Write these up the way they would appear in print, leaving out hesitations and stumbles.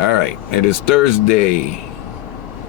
All right, it is Thursday,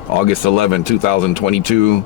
August 11, 2022.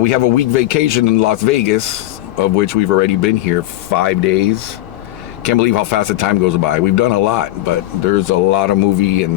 We have a week vacation in Las Vegas, of which we've already been here 5 days. Can't believe how fast the time goes by. We've done a lot, but there's a lot of movie and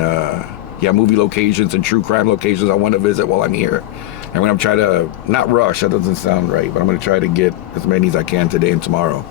movie locations and true crime locations I want to visit while I'm here. And I'm going to try to, not rush, that doesn't sound right, but I'm going to try to get as many as I can today and tomorrow.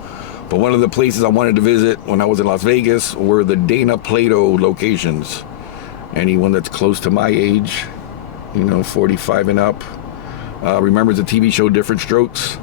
But one of the places I wanted to visit when I was in Las Vegas were the Dana Plato locations. Anyone that's close to my age, 45 and up, remembers the TV show Different Strokes.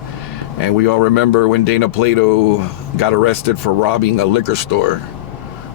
And we all remember when Dana Plato got arrested for robbing a liquor store.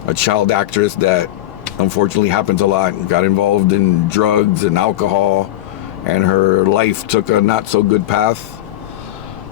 A child actress that unfortunately happens a lot, got involved in drugs and alcohol, and her life took a not so good path.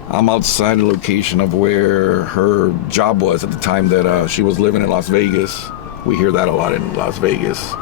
I'm outside the location of where her job was at the time that she was living in Las Vegas. We hear that a lot in Las Vegas.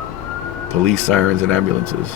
Police sirens and ambulances.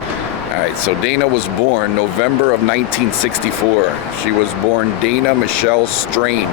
All right, so Dana was born November of 1964. She was born Dana Michelle Strain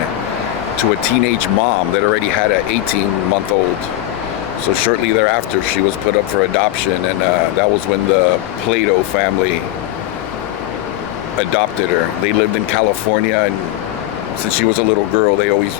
to a teenage mom that already had an 18-month-old. So shortly thereafter, she was put up for adoption, and that was when the Plato family adopted her. They lived in California, and since she was a little girl, they always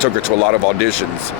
took her to a lot of auditions.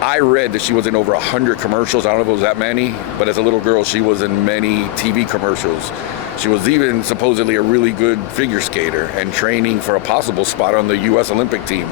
I read that she was in over 100 commercials. I don't know if it was that many, but as a little girl, she was in many TV commercials. She was even supposedly a really good figure skater and training for a possible spot on the U.S. Olympic team.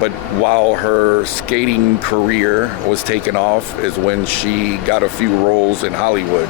But while her skating career was taken off is when she got a few roles in Hollywood.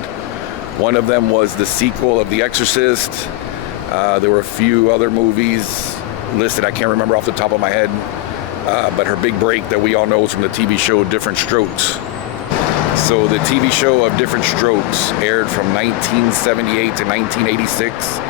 One of them was the sequel of The Exorcist. There were a few other movies listed. I can't remember off the top of my head. But her big break that we all know is from the TV show Different Strokes. So the TV show of Different Strokes aired from 1978 to 1986.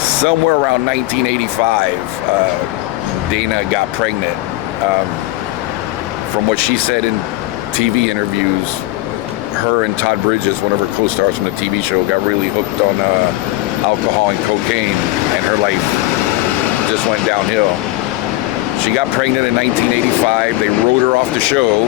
Somewhere around 1985, Dana got pregnant. From what she said in TV interviews, her and Todd Bridges, one of her co-stars from the TV show, got really hooked on alcohol and cocaine, and her life just went downhill. She got pregnant in 1985. They wrote her off the show,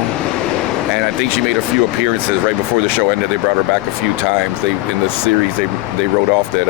and I think she made a few appearances right before the show ended. They brought her back a few times. In the series, they wrote off that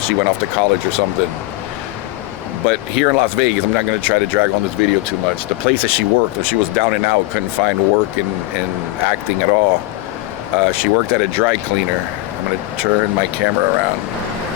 she went off to college or something. But here in Las Vegas, I'm not going to try to drag on this video too much. The place that she worked, she was down and out, couldn't find work in acting at all. She worked at a dry cleaner. I'm going to turn my camera around.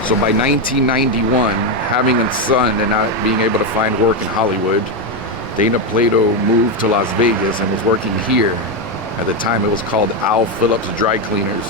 So by 1991, having a son and not being able to find work in Hollywood, Dana Plato moved to Las Vegas and was working here. At the time, it was called Al Phillips Dry Cleaners.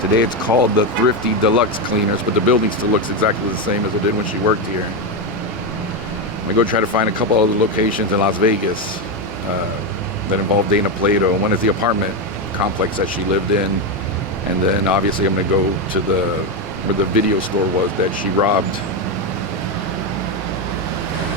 Today, it's called the Thrifty Deluxe Cleaners, but the building still looks exactly the same as it did when she worked here. I'm gonna go try to find a couple other locations in Las Vegas that involve Dana Plato. One is the apartment complex that she lived in, and then obviously I'm gonna go to where the video store was that she robbed.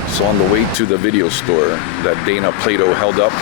So on the way to the video store that Dana Plato held up,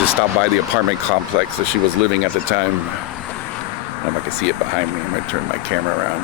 just stopped by the apartment complex that she was living at the time. I don't know if I can see it behind me. I'm gonna turn my camera around.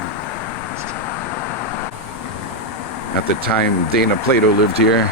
At the time Dana Plato lived here,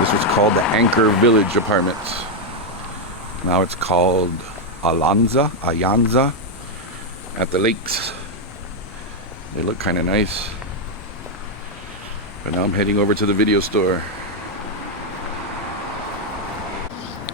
this was called the Anchor Village Apartments. Now it's called Ayanza at the lakes. They look kind of nice. But now I'm heading over to the video store.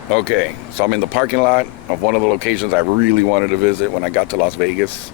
Okay, so I'm in the parking lot of one of the locations I really wanted to visit when I got to Las Vegas.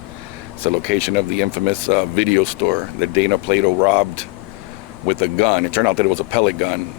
It's the location of the infamous video store that Dana Plato robbed with a gun. It turned out that it was a pellet gun.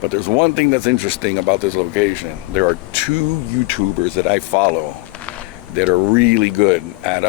But there's one thing that's interesting about this location. There are two YouTubers that I follow that are really good at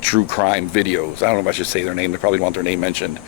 true crime videos. I don't know if I should say their name. They probably want their name mentioned.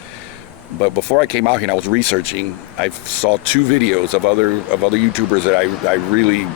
But before I came out here and I was researching, I saw two videos of other YouTubers that I really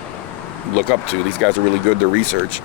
look up to. These guys are really good, their research.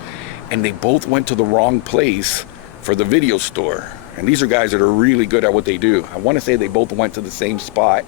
And they both went to the wrong place for the video store. And these are guys that are really good at what they do. I want to say they both went to the same spot,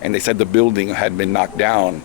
and they said the building had been knocked down,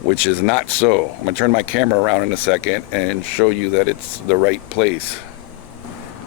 which is not so. I'm going to turn my camera around in a second and show you that it's the right place.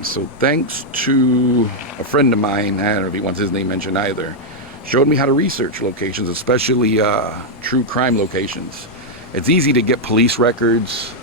So thanks to a friend of mine, I don't know if he wants his name mentioned either, showed me how to research locations, especially true crime locations. It's easy to get police records,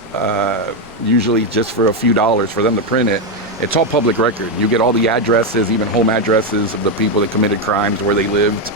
usually just for a few dollars for them to print it. It's all public record. You get all the addresses, even home addresses of the people that committed crimes, where they lived.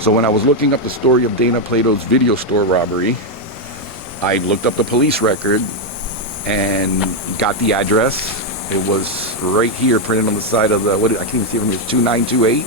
So when I was looking up the story of Dana Plato's video store robbery, I looked up the police record and got the address. It was right here, printed on the side of the, I can't even see it, it's 2928.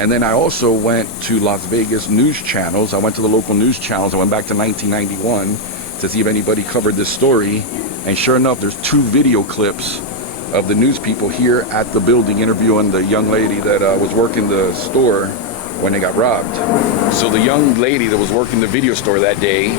And then I also went to Las Vegas news channels. I went to the local news channels. I went back to 1991 to see if anybody covered this story. And sure enough, there's 2 video clips of the news people here at the building interviewing the young lady that was working the store when they got robbed. So the young lady that was working the video store that day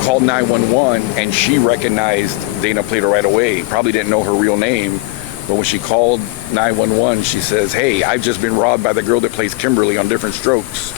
called 911, and she recognized Dana Plato right away. Probably didn't know her real name, but when she called 911, she says, "Hey, I've just been robbed by the girl that plays Kimberly on Different Strokes."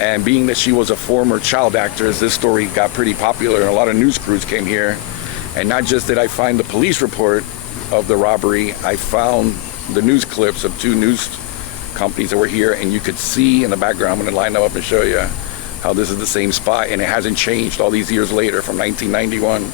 And being that she was a former child actress, this story got pretty popular, and a lot of news crews came here. And not just did I find the police report of the robbery, I found the news clips of 2 news companies that were here, and you could see in the background, I'm going to line them up and show you how this is the same spot, and it hasn't changed all these years later from 1991.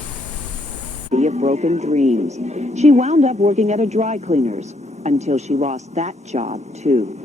Of broken dreams. She wound up working at a dry cleaner's until she lost that job too.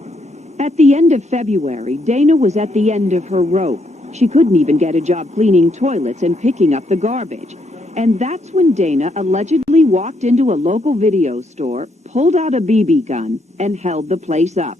At the end of February, Dana was at the end of her rope. She couldn't even get a job cleaning toilets and picking up the garbage. And that's when Dana allegedly walked into a local video store, pulled out a BB gun, and held the place up.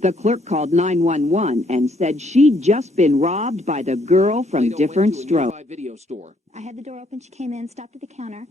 The clerk called 911 and said she'd just been robbed by the girl from Different Strokes. I had the door open, she came in, stopped at the counter,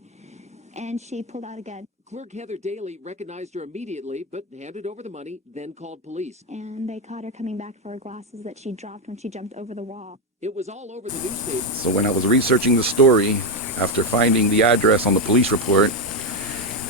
and she pulled out a gun. Clerk Heather Daly recognized her immediately, but handed over the money, then called police. And they caught her coming back for her glasses that she dropped when she jumped over the wall. It was all over the newspaper. So when I was researching the story, after finding the address on the police report,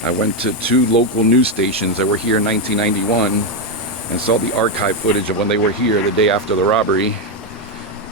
I went to 2 local news stations that were here in 1991 and saw the archive footage of when they were here the day after the robbery.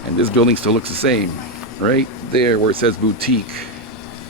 And this building still looks the same. Right there where it says boutique.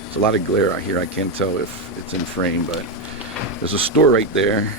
There's a lot of glare out here. I can't tell if it's in frame, but there's a store right there.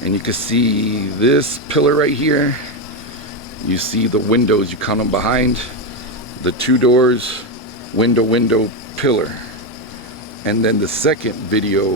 And you can see this pillar right here. You see the windows, you count them behind. The 2 doors, window, pillar. And then the second video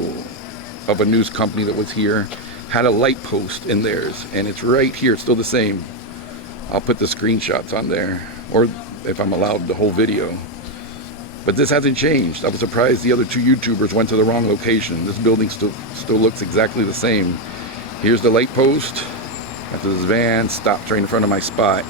of a news company that was here had a light post in theirs. And it's right here, it's still the same. I'll put the screenshots on there. Or if I'm allowed, the whole video. But this hasn't changed. I was surprised the other 2 YouTubers went to the wrong location. This building still looks exactly the same. Here's the light post. After this van stopped right in front of my spot.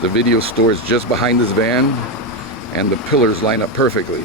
The video store is just behind this van, and the pillars line up perfectly.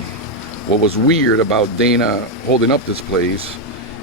What was weird about Dana holding up this place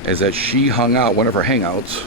is that she hung out, one of her hangouts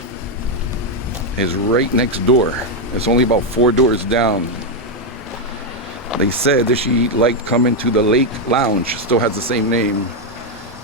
is right next door. It's only about 4 doors down. They said that she liked coming to the Lake Lounge, still has the same name,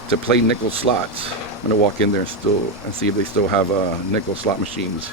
to play nickel slots. I'm gonna walk in there still and see if they still have nickel slot machines.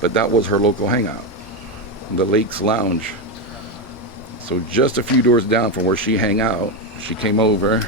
But that was her local hangout, the Lake's Lounge. So just a few doors down from where she hang out, she came over,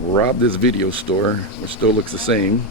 robbed this video store, which still looks the same.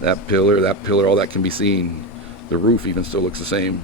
That pillar, all that can be seen. The roof even still looks the same.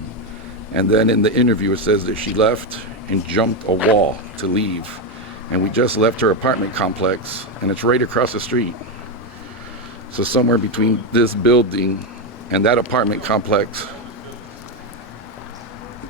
And then in the interview it says that she left and jumped a wall to leave. And we just left her apartment complex, and it's right across the street. So somewhere between this building and that apartment complex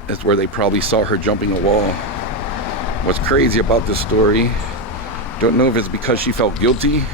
is where they probably saw her jumping a wall. What's crazy about this story, don't know if it's because she felt guilty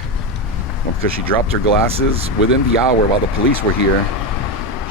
or because she dropped her glasses. Within the hour while the police were here,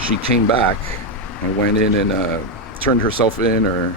she came back and went in and turned herself in, or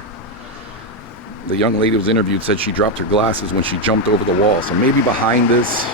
the young lady who was interviewed said she dropped her glasses when she jumped over the wall. So maybe behind this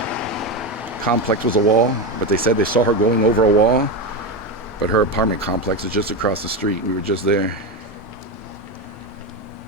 complex was a wall, but they said they saw her going over a wall. But her apartment complex is just across the street. We were just there.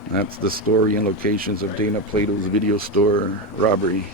That's the story and locations of Dana Plato's video store robbery.